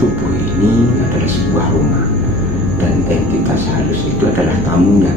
tubuh ini adalah sebuah rumah dan entitas halus itu adalah tamunya.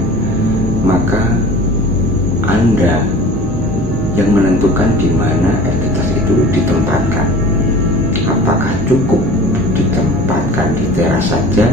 Maka Anda yang menentukan di mana entitas itu ditempatkan. Apakah cukup ditempatkan di teras saja,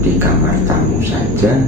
di kamar tamu saja,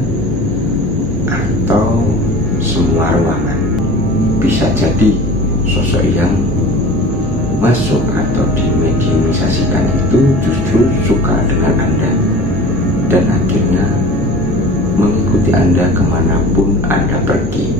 atau semua ruangan? Bisa jadi sosok yang masuk atau dimediumisasikan itu justru suka dengan Anda dan akhirnya mengikuti Anda kemanapun Anda pergi.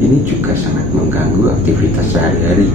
Ini juga sangat mengganggu aktivitas sehari-hari.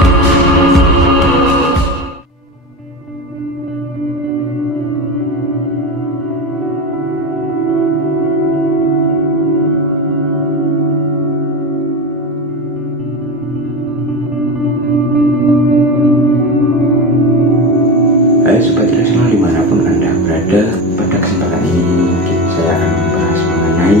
Hai Sobat Rasional dimanapun Anda berada, pada kesempatan ini saya akan membahas mengenai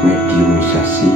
mediumisasi.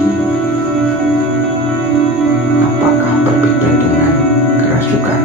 Apakah berbeda dengan kerasukan?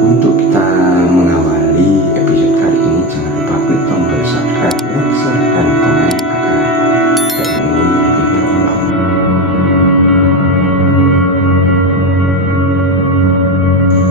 Untuk kita mengawali episode kali ini, jangan lupa klik tombol subscribe, like, share, dan komen agar channel ini lebih berkembang.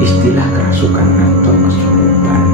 Istilah kerasukan atau kesurupan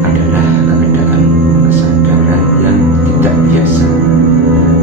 adalah keadaan kesadaran yang tidak biasa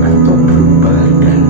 atau berubah dan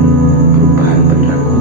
perubahan perilaku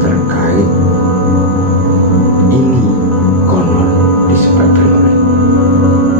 terkait ini konon disebabkan oleh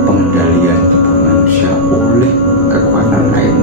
pengendalian tubuh manusia oleh kekuatan lain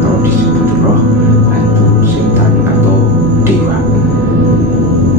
atau disebut roh, hantu, setan, atau dewa.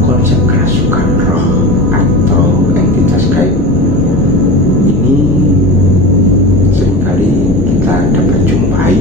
Konsep kerasukan roh atau entitas gaib ini seringkali kita dapat jumpai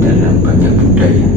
dalam banyak budaya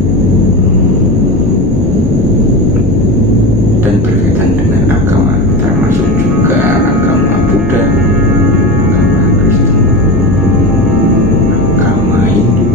dan berkaitan dengan agama, termasuk juga agama Buddha, agama Kristen, agama Hindu,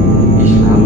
Islam,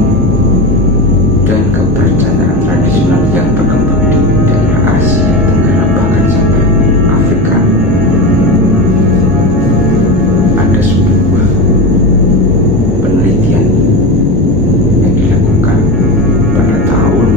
dan kepercayaan tradisional yang berkembang di daerah Asia Tenggara bahkan sampai Afrika. Ada sebuah penelitian yang dilakukan pada tahun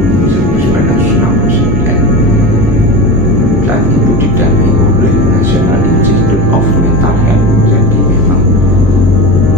1969. Saat itu didanai oleh National Institute of Mental Health. Jadi memang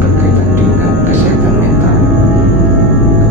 berkaitan dengan kesehatan mental.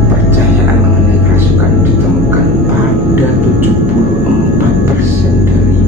Kepercayaan mengenai kerasukan ditemukan pada 74% dari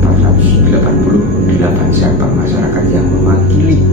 488 sampel masyarakat yang mewakili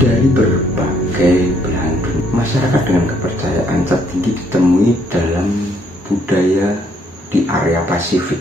dari berbagai belahan dunia. Masyarakat dengan kepercayaan tertinggi ditemui dalam budaya di area Pasifik,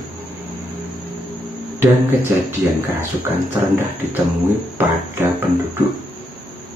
dan kejadian kerasukan terendah ditemui pada penduduk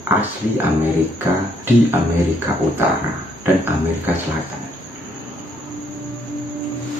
asli Amerika di Amerika Utara dan Amerika Selatan.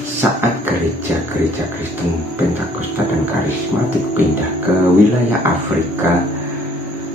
Saat gereja-gereja Kristen, Pentakosta, dan karismatik pindah ke wilayah Afrika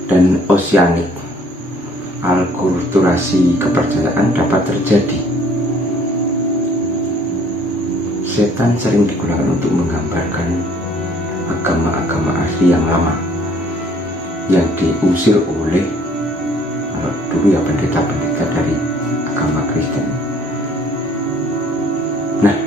dan Oseanik, alkulturasi kepercayaan dapat terjadi. Setan sering digunakan untuk menggambarkan agama-agama asli yang lama yang diusir oleh, kalau dulu ya, pendeta-pendeta dari agama Kristen. Nah,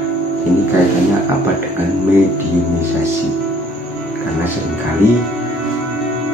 ini kaitannya apa dengan mediumisasi? Karena seringkali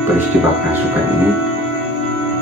peristiwa kerasukan ini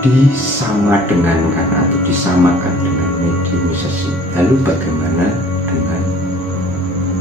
disamadengankan atau disamakan dengan mediumisasi. Lalu bagaimana dengan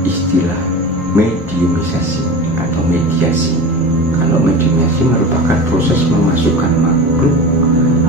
istilah mediumisasi atau mediasi? Kalau mediumisasi merupakan proses memasukkan makhluk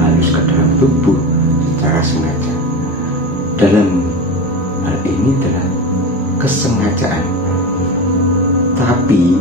halus ke dalam tubuh secara sengaja. Dalam hal ini adalah kesengajaan. Tapi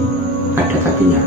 ada tapinya.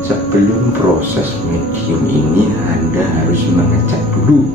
Sebelum proses medium ini, Anda harus mengecek dulu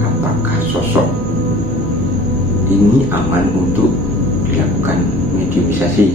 apakah sosok ini aman untuk dilakukan mediumisasi.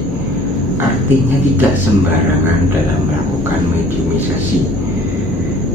Artinya tidak sembarangan dalam melakukan mediumisasi.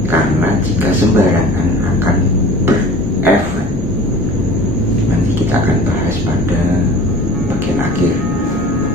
Karena jika sembarangan akan berefek. Nanti kita akan bahas pada bagian akhir.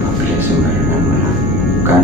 Apabila sembarangan melakukan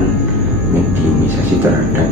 mediumisasi terhadap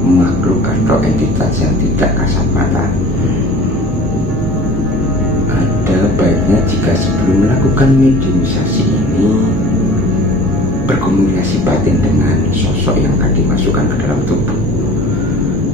makhluk atau entitas yang tidak kasat mata, ada baiknya jika sebelum melakukan mediumisasi ini berkomunikasi batin dengan sosok yang akan dimasukkan ke dalam tubuh.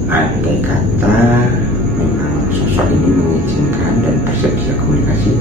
Andai kata memang sosok ini mengizinkan dan bersedia komunikasi,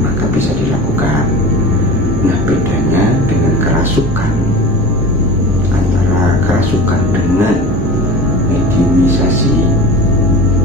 maka bisa dilakukan. Nah, bedanya dengan kerasukan, antara kerasukan dengan mediumisasi.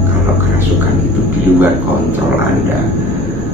Kalau kerasukan itu di luar kontrol Anda,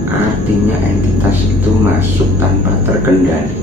artinya entitas itu masuk tanpa terkendali.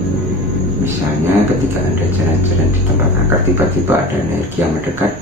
Misalnya ketika Anda jalan-jalan di tempat angker, tiba-tiba ada energi yang mendekat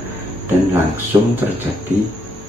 dan langsung terjadi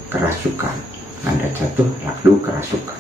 kerasukan. Anda jatuh lalu kerasukan.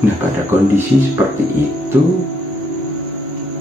Nah, pada kondisi seperti itu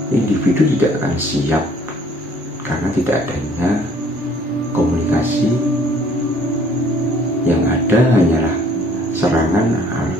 individu tidak akan siap karena tidak adanya komunikasi. Yang ada hanyalah serangan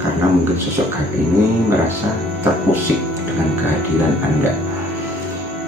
karena mungkin sosok gaib ini merasa terusik dengan kehadiran Anda.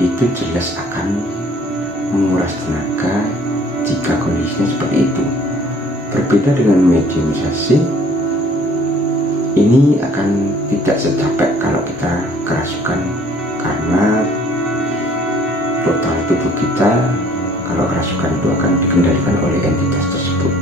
Itu jelas akan menguras tenaga jika kondisinya seperti itu. Berbeda dengan mediumisasi, ini akan tidak secapek kalau kita kerasukan, karena total tubuh kita kalau kerasukan itu akan dikendalikan oleh entitas tersebut.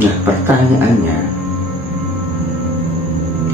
Nah, pertanyaannya,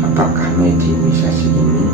apakah mediumisasi ini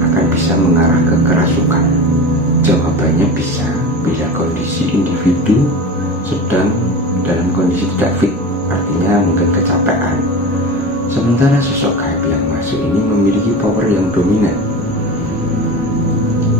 akan bisa mengarah ke kerasukan? Jawabannya bisa, bila kondisi individu sedang dalam kondisi tidak fit, artinya mungkin kecapean. Sementara sosok gaib yang masuk ini memiliki power yang dominan.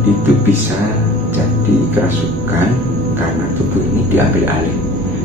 Itu bisa jadi kerasukan karena tubuh ini diambil alih.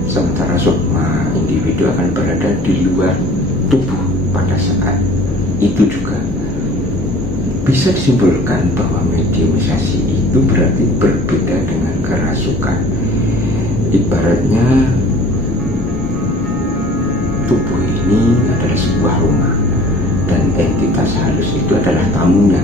Sementara sukma individu akan berada di luar tubuh pada saat itu juga. Bisa disimpulkan bahwa mediumisasi itu berarti berbeda dengan kerasukan. Ibaratnya tubuh ini adalah sebuah rumah dan entitas halus itu adalah tamunya.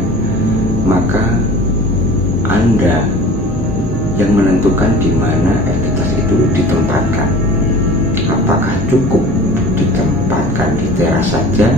Maka Anda yang menentukan di mana entitas itu ditempatkan. Apakah cukup ditempatkan di teras saja,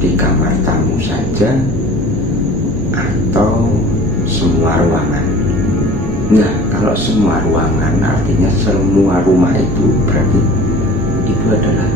di kamar tamu saja, atau semua ruangan? Nah, kalau semua ruangan artinya semua rumah itu berarti itu adalah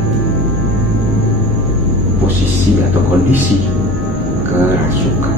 posisi atau kondisi kerasukan.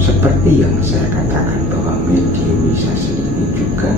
Seperti yang saya katakan bahwa mediumisasi ini juga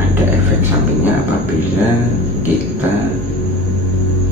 ada efek sampingnya apabila kita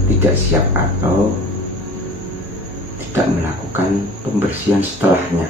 tidak siap atau tidak melakukan pembersihan setelahnya.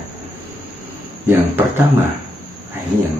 Yang pertama, ini yang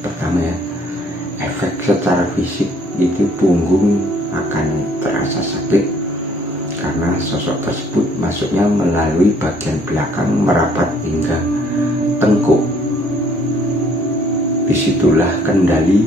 pertama ya, efek secara fisik itu punggung akan terasa sakit karena sosok tersebut masuknya melalui bagian belakang merapat hingga tengkuk. Disitulah kendali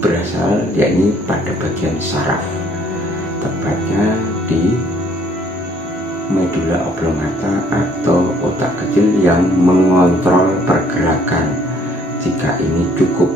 berasal, yakni pada bagian saraf, tepatnya di medula oblongata atau otak kecil yang mengontrol pergerakan. Jika ini cukup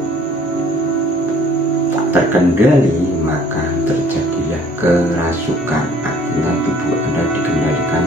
tak terkendali, maka terjadilah kerasukan. Artinya tubuh Anda dikendalikan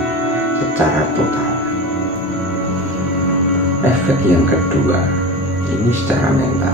secara total. Efek yang kedua, ini secara mental.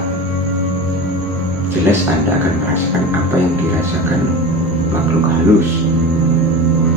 Jelas Anda akan merasakan apa yang dirasakan makhluk halus.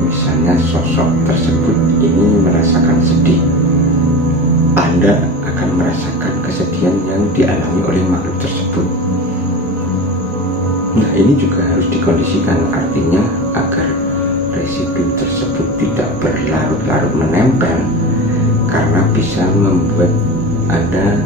Misalnya sosok tersebut ini merasakan sedih, Anda akan merasakan kesedihan yang dialami oleh makhluk tersebut. Nah, ini juga harus dikondisikan, artinya agar residu tersebut tidak berlarut-larut menempel, karena bisa membuat Anda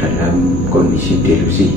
dalam kondisi delusi.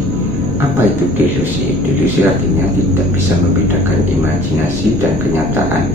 Apa itu delusi? Delusi artinya tidak bisa membedakan imajinasi dan kenyataan.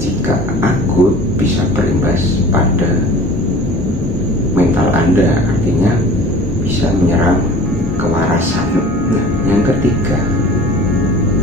jika akut bisa berimbas pada mental Anda, artinya bisa menyerang kewarasan. Nah, yang ketiga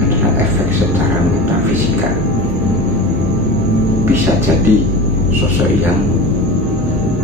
adalah efek secara metafisika. Bisa jadi sosok yang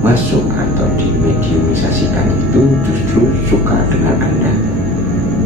masuk atau dimediumisasikan itu justru suka dengan Anda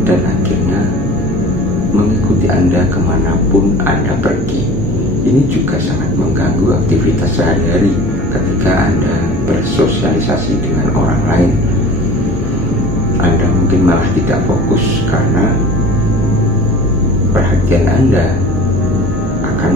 dan akhirnya mengikuti Anda kemanapun Anda pergi. Ini juga sangat mengganggu aktivitas sehari-hari ketika Anda bersosialisasi dengan orang lain. Anda mungkin malah tidak fokus karena perhatian Anda akan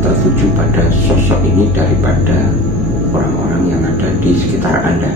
tertuju pada sosok ini daripada orang-orang yang ada di sekitar Anda.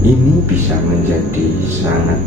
Ini bisa menjadi sangat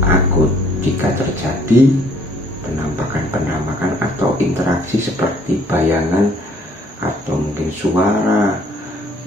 akut jika terjadi penampakan-penampakan atau interaksi seperti bayangan atau mungkin suara,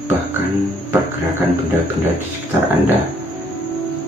bahkan pergerakan benda-benda di sekitar Anda,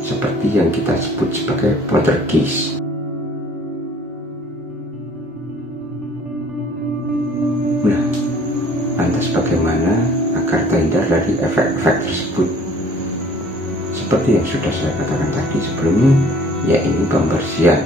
seperti yang kita sebut sebagai poltergeist. Nah, lantas bagaimana agar terhindar dari efek-efek tersebut? Seperti yang sudah saya katakan tadi sebelumnya, yaitu pembersihan.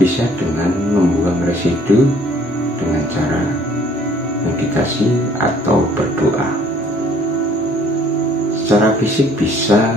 Bisa dengan membuang residu dengan cara meditasi atau berdoa. Secara fisik bisa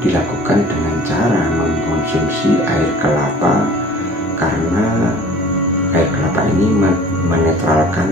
dilakukan dengan cara mengkonsumsi air kelapa, karena air kelapa ini menetralkan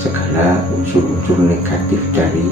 segala unsur-unsur negatif dari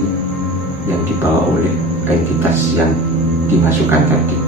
yang dibawa oleh entitas yang dimasukkan tadi.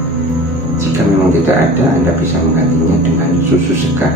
Jika memang tidak ada, Anda bisa menggantinya dengan susu segar.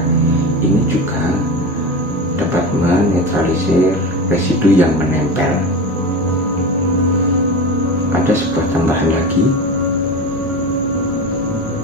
Ini juga dapat menetralisir residu yang menempel. Ada sebuah tambahan lagi,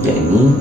yaitu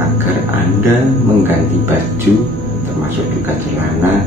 agar Anda mengganti baju termasuk juga celana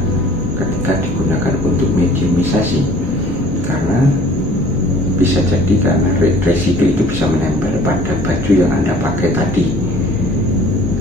ketika digunakan untuk mediumisasi, karena bisa jadi karena residu itu bisa menempel pada baju yang Anda pakai tadi.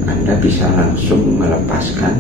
Anda bisa langsung melepaskan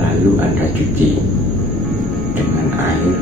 lalu Anda cuci dengan air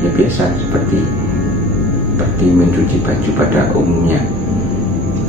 ya biasa seperti mencuci baju pada umumnya.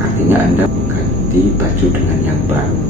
Artinya Anda mengganti baju dengan yang baru.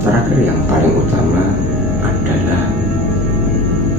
Terakhir, yang paling utama adalah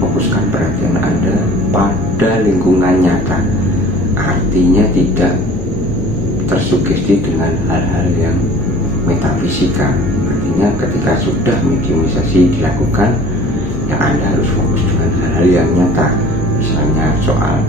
fokuskan perhatian Anda pada lingkungan nyata. Artinya tidak tersugesti dengan hal-hal yang metafisika. Artinya ketika sudah mediumisasi dilakukan, ya Anda harus fokus dengan hal-hal yang nyata. Misalnya soal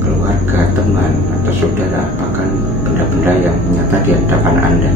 keluarga, teman, atau saudara, bahkan benda-benda yang nyata di hadapan Anda.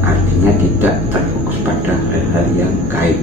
Artinya tidak terfokus pada hal-hal yang gaib.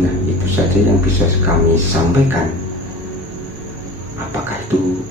Nah, itu saja yang bisa kami sampaikan. Apakah itu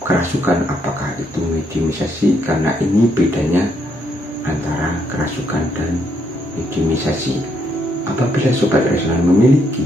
kerasukan, apakah itu mediumisasi? Karena ini bedanya antara kerasukan dan mediumisasi. Apabila Sobat Resonan memiliki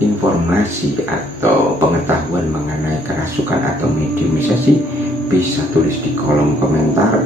informasi atau pengetahuan mengenai kerasukan atau mediumisasi, bisa tulis di kolom komentar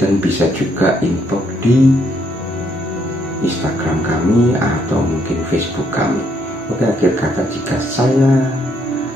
dan bisa juga inbox di Instagram kami atau mungkin Facebook kami. Oke, akhir kata, jika saya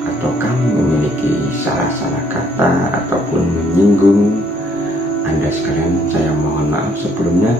atau kami memiliki salah-salah kata ataupun menyinggung Anda sekalian, saya mohon maaf sebelumnya.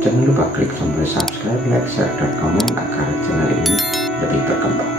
Jangan lupa klik tombol subscribe, like, share, dan komen agar channel ini lebih berkembang.